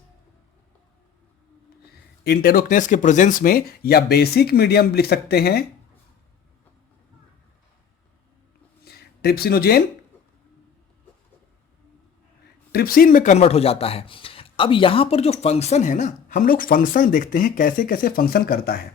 के प्रेजेंस में या बेसिक मीडियम लिख सकते हैं, ट्रिप्सिनोजेन ट्रिप्सिन में कन्वर्ट हो जाता है। अब यहां पर जो फंक्शन है ना, हम लोग फंक्शन देखते हैं कैसे कैसे फंक्शन करता है।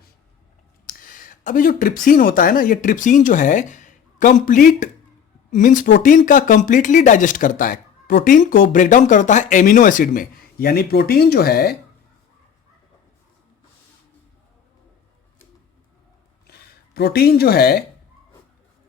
अब ये जो ट्रिप्सिन होता है ना, ये ट्रिप्सिन जो है कंप्लीट मींस प्रोटीन का कंप्लीटली डाइजेस्ट करता है, प्रोटीन को ब्रेक डाउन करता है एमिनो एसिड में। यानी प्रोटीन जो है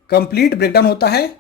कंप्लीट ब्रेकडाउन होता है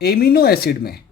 एमिनो एसिड में।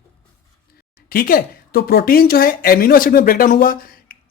ठीक है, तो प्रोटीन जो है एमिनो एसिड में ब्रेकडाउन हुआ,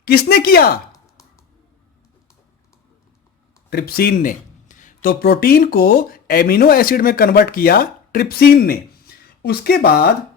किसने किया, ट्रिप्सिन ने। तो प्रोटीन को एमिनो एसिड में कन्वर्ट किया ट्रिप्सिन ने। उसके बाद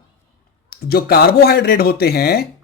जो कार्बोहाइड्रेट होते हैं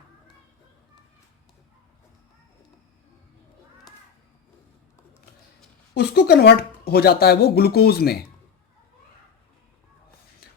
उसको कन्वर्ट हो जाता है वो ग्लूकोज में,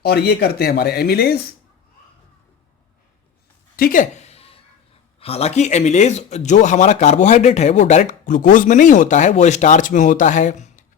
और ये करते हैं हमारे एमिलेज। ठीक है, हालांकि एमिलेज जो हमारा कार्बोहाइड्रेट है वो डायरेक्ट ग्लूकोज में नहीं होता है, वो स्टार्च में होता है,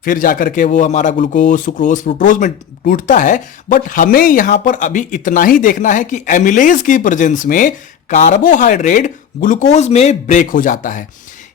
फिर जाकर के वो हमारा ग्लूकोज सुक्रोज फ्रुक्टोज में टूटता है। बट हमें यहां पर अभी इतना ही देखना है कि एमिलेज की प्रेजेंस में कार्बोहाइड्रेट ग्लूकोज में ब्रेक हो जाता है।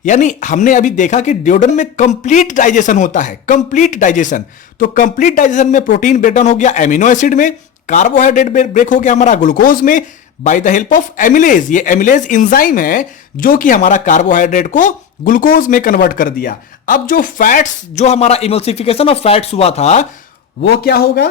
यानी हमने अभी देखा कि डिओडन में कंप्लीट डाइजेशन होता है, कंप्लीट डाइजेशन। तो कंप्लीट डाइजेशन में प्रोटीन ब्रेकडाउन हो गया एमिनो एसिड में, कार्बोहाइड्रेट ब्रेक हो गया हमारा ग्लूकोज में bye the help of amylase. ये एमिलेज एंजाइम है जो कि हमारा कार्बोहाइड्रेट को ग्लूकोज में कन्वर्ट कर दिया। अब जो फैट्स, जो हमारा इमल्सिफिकेशन ऑफ फैट्स हुआ था वो क्या होगा,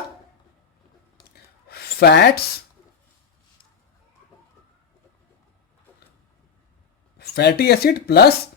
फैटी एसिड प्लस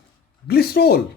ग्लिसरॉल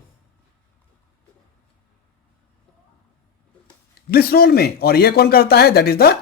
में, और ये कौन करता है, दैट इज द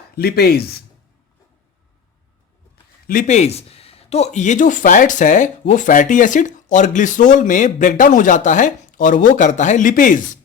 लिपेज। तो ये जो फैट्स है वो फैटी एसिड और ग्लिसरॉल में ब्रेकडाउन हो जाता है और वो करता है लिपेज।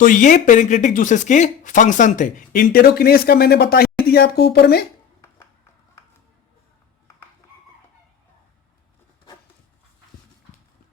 तो ये पेनक्रेटिक जूसेस के फंक्शन थे। इंटेरोकिनेस का मैंने बता ही दिया आपको ऊपर में।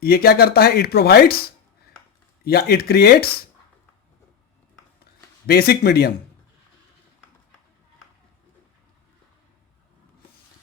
ये क्या करता है, इट प्रोवाइड्स या इट क्रिएट्स बेसिक मीडियम।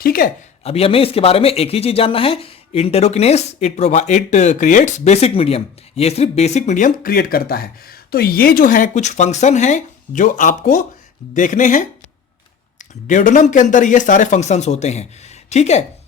ठीक है, अभी हमें इसके बारे में एक ही चीज जानना है, इंटेरोकिनेस इट क्रिएट्स बेसिक मीडियम, ये सिर्फ बेसिक मीडियम क्रिएट करता है। तो ये जो है कुछ फंक्शन है जो आपको देखने हैं। डिओडोनम के अंदर ये सारे फंक्शंस होते हैं। ठीक है,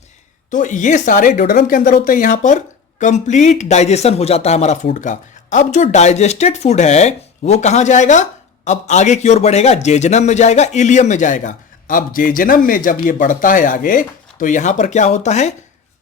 तो ये सारे डिओडोनम के अंदर होते हैं। यहां पर कंप्लीट डाइजेशन हो जाता है हमारा फूड का। अब जो डाइजेस्टेड फूड है वो कहां जाएगा, अब आगे की ओर बढ़ेगा, जेजनम में जाएगा, इलियम में जाएगा। अब जेजनम में जब ये बढ़ता है आगे, तो यहां पर क्या होता है,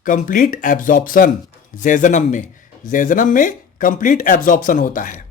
कंप्लीट एब्जॉर्प्शन। जेजनम में कंप्लीट एब्जॉर्प्शन होता है।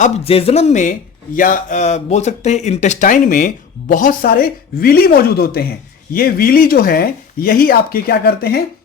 अब जेजनम में या बोल सकते हैं इंटेस्टाइन में बहुत सारे विली मौजूद होते हैं। ये विली जो है यही आपके क्या करते हैं,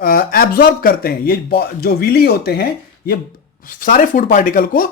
एब्जॉर्ब करते हैं। ये जो विली होते हैं ये सारे फूड पार्टिकल को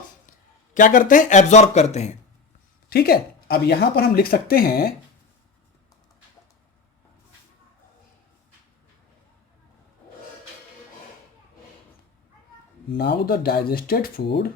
क्या करते हैं, एब्जॉर्ब करते हैं। ठीक है, अब यहां पर हम लिख सकते हैं now the digested food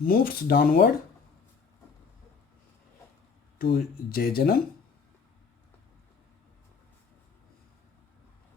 moves downward to jejunum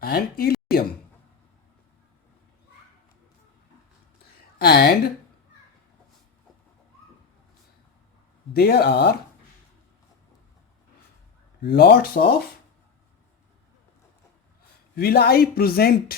and ileum. And there are lots of villi present.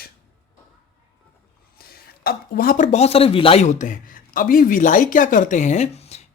अब वहां पर बहुत सारे विलाई होते हैं। अब ये विलाई क्या करते हैं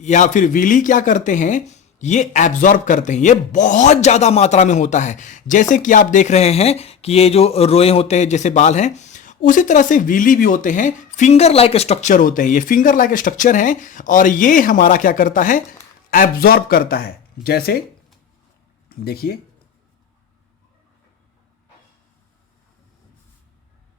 या फिर विली क्या करते हैं, ये एब्जॉर्ब करते हैं। ये बहुत ज्यादा मात्रा में होता है। जैसे कि आप देख रहे हैं कि ये जो रोए होते हैं जैसे बाल हैं, उसी तरह से विली भी होते हैं। फिंगर लाइक स्ट्रक्चर होते हैं, ये फिंगर लाइक स्ट्रक्चर हैं और ये हमारा क्या करता है, एब्जॉर्ब करता है। जैसे देखिए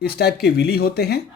इस टाइप के विली होते हैं।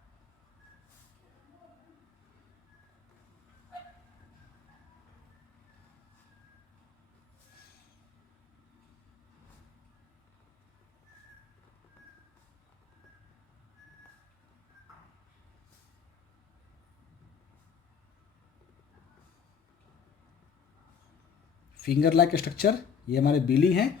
फिंगर लाइक स्ट्रक्चर, ये हमारे बिली हैं।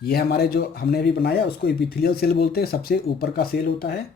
ये हमारे जो हमने अभी बनाया उसको एपिथेलियल सेल बोलते हैं, सबसे ऊपर का सेल होता है।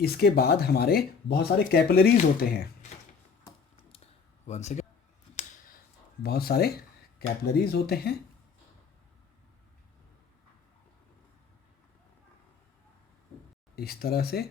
इसके बाद हमारे बहुत सारे कैपिलरीज होते हैं। वन सेकेंड, बहुत सारे कैपिलरीज होते हैं। इस तरह से,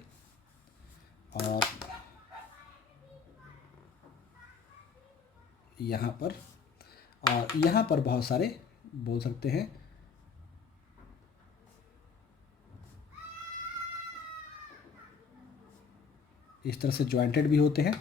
और यहाँ पर, और यहाँ पर बहुत सारे बोल सकते हैं इस तरह से ज्वाइंटेड भी होते हैं।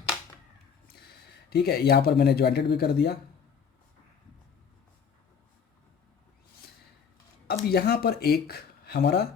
ठीक है, यहाँ पर मैंने ज्वाइंटेड भी कर दिया। अब यहाँ पर एक हमारा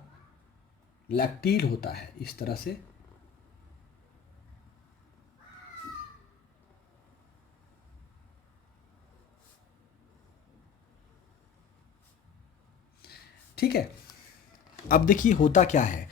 लैक्टील होता है इस तरह से। ठीक है, अब देखिए होता क्या है,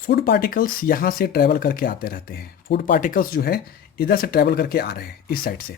फूड पार्टिकल्स यहाँ से ट्रैवल करके आते रहते हैं। फूड पार्टिकल्स जो है इधर से ट्रैवल करके आ रहे हैं इस साइड से।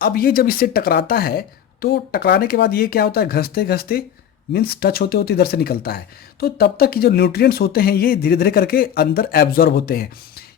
अब ये जब इससे टकराता है तो टकराने के बाद ये क्या होता है, घसते घसते मीन्स टच होते होते इधर से निकलता है। तो तब तक की जो न्यूट्रिएंट्स होते हैं ये धीरे धीरे करके अंदर एब्जॉर्ब होते हैं।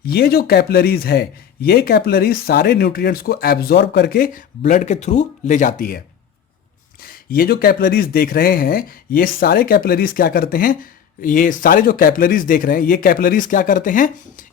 ये जो कैपिलरीज है, ये कैपिलरीज सारे न्यूट्रिएंट्स को एब्जॉर्ब करके ब्लड के थ्रू ले जाती है। ये जो कैपिलरीज देख रहे हैं, ये सारे कैपिलरीज क्या करते हैं, ये सारे जो कैपिलरीज देख रहे हैं, ये कैपिलरीज क्या करते हैं,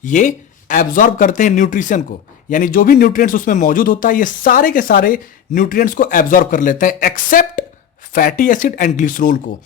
ये एब्जॉर्ब करते हैं न्यूट्रिशन को। यानी जो भी न्यूट्रिएंट्स उसमें मौजूद होता है ये सारे के सारे न्यूट्रिएंट्स को एब्जॉर्ब कर लेते हैं, except fatty acid and glycerol को।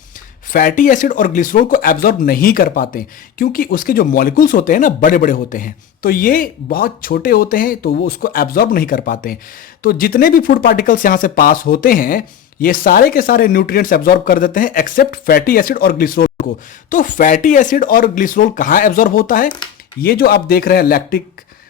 फैटी एसिड और ग्लिसरॉल को एब्जॉर्ब नहीं कर पाते क्योंकि उसके जो मॉलिक्यूल्स होते हैं ना बड़े बड़े होते हैं, तो ये बहुत छोटे होते हैं, तो वो उसको एब्जॉर्ब नहीं कर पाते हैं। तो जितने भी फूड पार्टिकल्स यहां से पास होते हैं ये सारे के सारे न्यूट्रिएंट्स एब्जॉर्ब कर देते हैं एक्सेप्ट फैटी एसिड और ग्लिसरॉल को। तो फैटी एसिड और ग्लिसरॉल कहां एब्जॉर्ब होता है, ये जो आप देख रहे हैं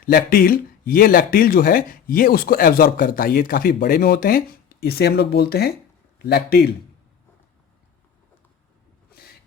लैक्टील, ये लैक्टील जो है ये उसको एब्जॉर्ब करता है। ये काफी बड़े में होते हैं, इसे हम लोग बोलते हैं लैक्टील।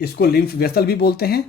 इसको लिम्फ वेसल भी बोलते हैं।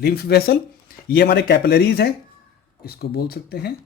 लिम्फ वेसल, ये हमारे कैपिलरीज हैं, इसको बोल सकते हैं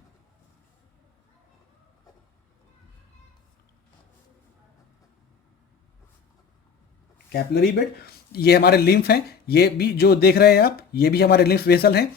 कैपिलरी बेड। ये हमारे लिम्फ हैं, ये भी जो देख रहे हैं आप, ये भी हमारे लिम्फ वेसल हैं।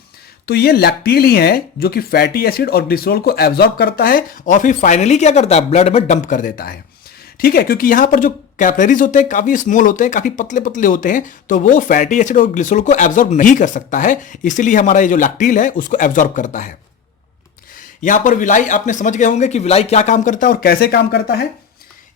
तो ये लैक्टील ही है जो कि फैटी एसिड और ग्लिसरॉल को एब्जॉर्ब करता है और फिर फाइनली क्या करता है, ब्लड में डंप कर देता है। ठीक है, क्योंकि यहां पर जो कैपिलरीज होते हैं काफी स्मॉल होते हैं, काफी पतले पतले होते हैं, तो वो फैटी एसिड और ग्लिसरॉल को एब्जॉर्ब नहीं कर सकता है, इसलिए हमारा ये जो लैक्टील है उसको एब्जॉर्ब करता है। यहां पर विलाई आपने समझ गए होंगे कि विलाई क्या काम करता है और कैसे काम करता है।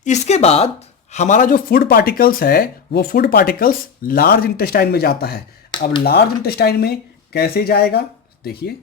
इसके बाद हमारा जो फूड पार्टिकल्स है वो फूड पार्टिकल्स लार्ज इंटेस्टाइन में जाता है। अब लार्ज इंटेस्टाइन में कैसे जाएगा देखिए,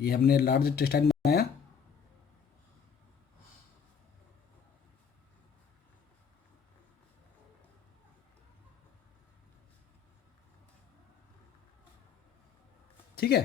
ये हमने लार्ज इंटेस्टाइन बनाया, ठीक है।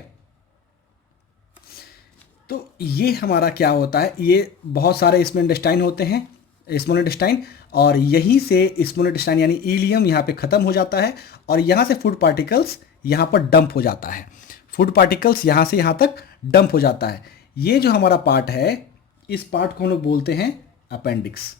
तो ये हमारा क्या होता है, ये बहुत सारे स्मॉल इंटेस्टाइन होते हैं, स्मॉल इंटेस्टाइन, और यहीं से स्मॉल इंटेस्टाइन यानी इलियम यहाँ पे ख़त्म हो जाता है और यहाँ से फूड पार्टिकल्स यहाँ पर डंप हो जाता है। फूड पार्टिकल्स यहाँ से यहाँ तक डंप हो जाता है। ये जो हमारा पार्ट है, इस पार्ट को हम लोग बोलते हैं अपेंडिक्स।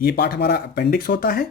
ये पार्ट हमारा अपेंडिक्स होता है,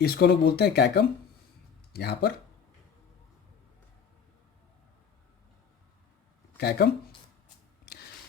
इसको हम लोग बोलते हैं कैकम। यहां पर कैकम,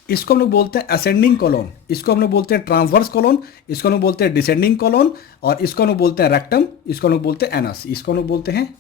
इसको हम लोग बोलते हैं असेंडिंग कॉलोन, इसको हम लोग बोलते हैं ट्रांसवर्स कॉलोन, इसको हम लोग बोलते हैं डिसेंडिंग कॉलोन, और इसको हम लोग बोलते हैं रेक्टम, इसको हम लोग बोलते हैं एनस। इसको हम लोग बोलते हैं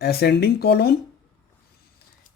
असेंडिंग कॉलोन,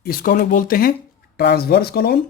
इसको हम लोग बोलते हैं ट्रांसवर्स कॉलोन,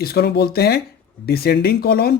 इसको हम बोलते हैं डिसेंडिंग कॉलोन,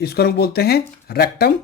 इसको हम बोलते हैं रेक्टम,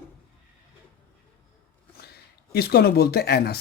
इसको हम बोलते हैं एनस,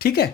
ठीक है।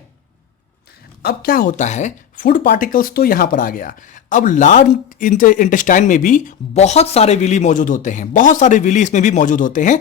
अब क्या होता है, फूड पार्टिकल्स तो यहां पर आ गया। अब लार्ज इंटेस्टाइन में भी बहुत सारे विली मौजूद होते हैं, बहुत सारे विली इसमें भी मौजूद होते हैं।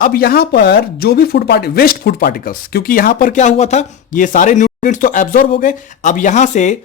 अब यहां पर जो भी वेस्ट फूड पार्टिकल्स, क्योंकि यहां पर क्या हुआ था, ये सारे न्यूट्रिएंट्स तो एब्जॉर्ब हो गए। अब यहां से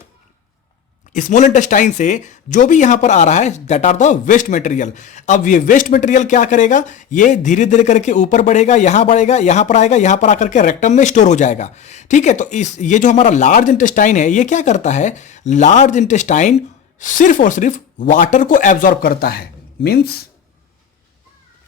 स्मॉल इंटेस्टाइन से जो भी यहां पर आ रहा है, that are the waste material. अब ये वेस्ट मटेरियल क्या करेगा, ये धीरे धीरे करके ऊपर बढ़ेगा, यहां बढ़ेगा, यहां पर आएगा, यहां पर आकर के रेक्टम में स्टोर हो जाएगा, ठीक है। तो ये जो हमारा लार्ज इंटेस्टाइन है, ये क्या करता है, लार्ज इंटेस्टाइन सिर्फ और सिर्फ वाटर को एब्जॉर्ब करता है। Means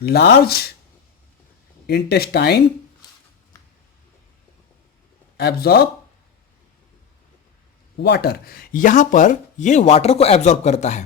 large intestine absorb water, यहां पर ये वाटर को एब्जॉर्ब करता है।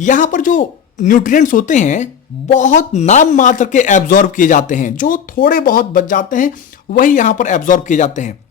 यहां पर जो न्यूट्रिएंट्स होते हैं बहुत नाम मात्र के एब्जॉर्ब किए जाते हैं, जो थोड़े बहुत बच जाते हैं वही यहां पर एब्जॉर्ब किए जाते हैं।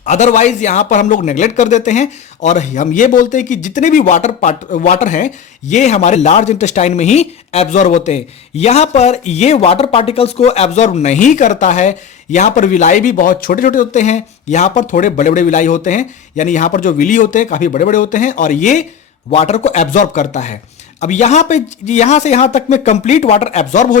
अदरवाइज यहां पर हम लोग नेग्लेक्ट कर देते हैं और हम ये बोलते हैं कि जितने भी वाटर हैं ये हमारे लार्ज इंटेस्टाइन में ही एब्जॉर्ब होते हैं। यहां पर ये वाटर पार्टिकल्स को एब्जॉर्ब नहीं करता है। यहां पर विलाई भी बहुत छोटे छोटे होते हैं, यहां पर थोड़े बड़े बड़े विलाई होते हैं, यानी यहां पर जो विली होते हैं काफी बड़े बड़े होते हैं और ये वाटर को एब्जॉर्ब करता है। अब यहां पे यहां से यहां तक में कंप्लीट वाटर एब्जॉर्ब हो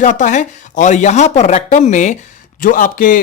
जाता है और यहां पर रेक्टम में जो आपके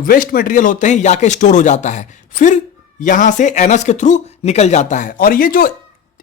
वेस्ट मटेरियल होते हैं या के स्टोर हो जाता है, फिर यहां से एनस के थ्रू निकल जाता है। और ये जो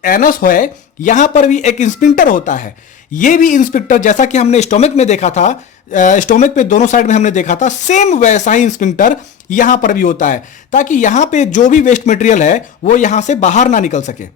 एनस है यहां पर भी एक इंस्पिंक्टर होता है। ये भी इंस्पिंक्टर जैसा कि हमने स्टोमक में देखा था, स्टोमक पे दोनों साइड में हमने देखा था, सेम वैसा ही इंस्पिंक्टर यहां पर भी होता है, ताकि यहां पे जो भी वेस्ट मटेरियल है वो यहां से बाहर ना निकल सके।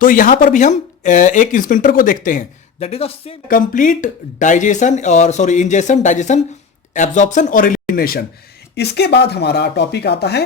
तो यहां पर भी हम एक इंस्पिंक्टर को देखते हैं, that is the same complete digestion और इंजेशन, डाइजेशन, एब्जॉर्प्शन और एलिमिनेशन। इसके बाद हमारा टॉपिक आता है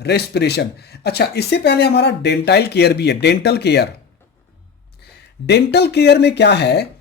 रेस्पिरेशन। अच्छा, इससे पहले हमारा डेंटाइल केयर भी है, डेंटल केयर। डेंटल केयर में क्या है,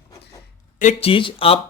एक चीज आप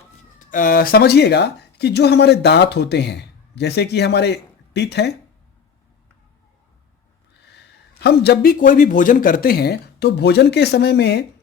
समझिएगा कि जो हमारे दांत होते हैं, जैसे कि हमारे टीथ हैं, हम जब भी कोई भी भोजन करते हैं तो भोजन के समय में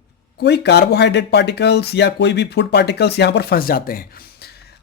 कोई कार्बोहाइड्रेट पार्टिकल्स या कोई भी फूड पार्टिकल्स यहां पर फंस जाते हैं।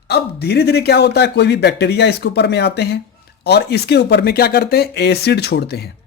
अब धीरे धीरे क्या होता है, कोई भी बैक्टीरिया इसके ऊपर में आते हैं और इसके ऊपर में क्या करते हैं, एसिड छोड़ते हैं,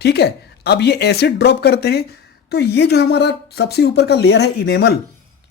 ठीक है। अब ये एसिड ड्रॉप करते हैं तो ये जो हमारा सबसे ऊपर का लेयर है इनेमल,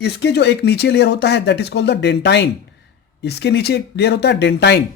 इसके जो एक नीचे लेयर होता है that is called the dentine, इसके नीचे एक लेयर होता है डेंटाइन,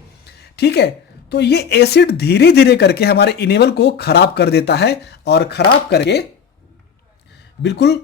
ठीक है। तो ये एसिड धीरे धीरे करके हमारे इनेमल को खराब कर देता है और खराब करके बिल्कुल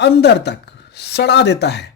अंदर तक सड़ा देता है,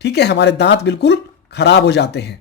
ठीक है। हमारे दांत बिल्कुल खराब हो जाते हैं।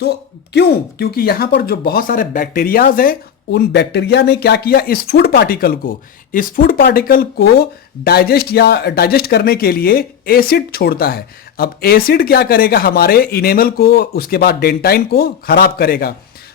तो क्योंकि यहां पर जो बहुत सारे बैक्टीरियाज है, उन बैक्टीरिया ने क्या किया, इस फूड पार्टिकल को डाइजेस्ट करने के लिए एसिड छोड़ता है। अब एसिड क्या करेगा, हमारे इनेमल को, उसके बाद डेंटाइन को खराब करेगा।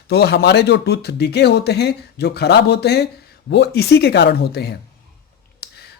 तो हमारे जो टूथ डिके होते हैं, जो खराब होते हैं, वो इसी के कारण होते हैं।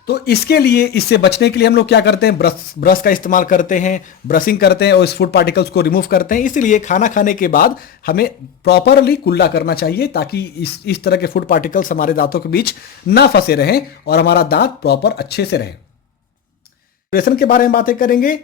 तो इसके लिए, इससे बचने के लिए हम लोग क्या करते हैं, ब्रश का इस्तेमाल करते हैं, ब्रशिंग करते हैं और इस फूड पार्टिकल्स को रिमूव करते हैं। इसलिए खाना खाने के बाद हमें प्रॉपरली कुल्ला करना चाहिए ताकि इस तरह के फूड पार्टिकल्स हमारे दांतों के बीच ना फंसे रहें और हमारा दांत प्रॉपर अच्छे से रहे। न्यूट्रिशन के बारे में बातें करेंगे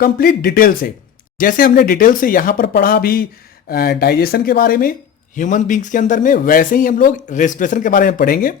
कंप्लीट डिटेल से। जैसे हमने डिटेल से यहां पर पढ़ा अभी डाइजेशन के बारे में ह्यूमन बींग्स के अंदर में, वैसे ही हम लोग रेस्पिरेशन के बारे में पढ़ेंगे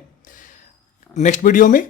नेक्स्ट वीडियो में।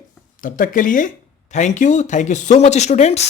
तब तक के लिए thank you so much students.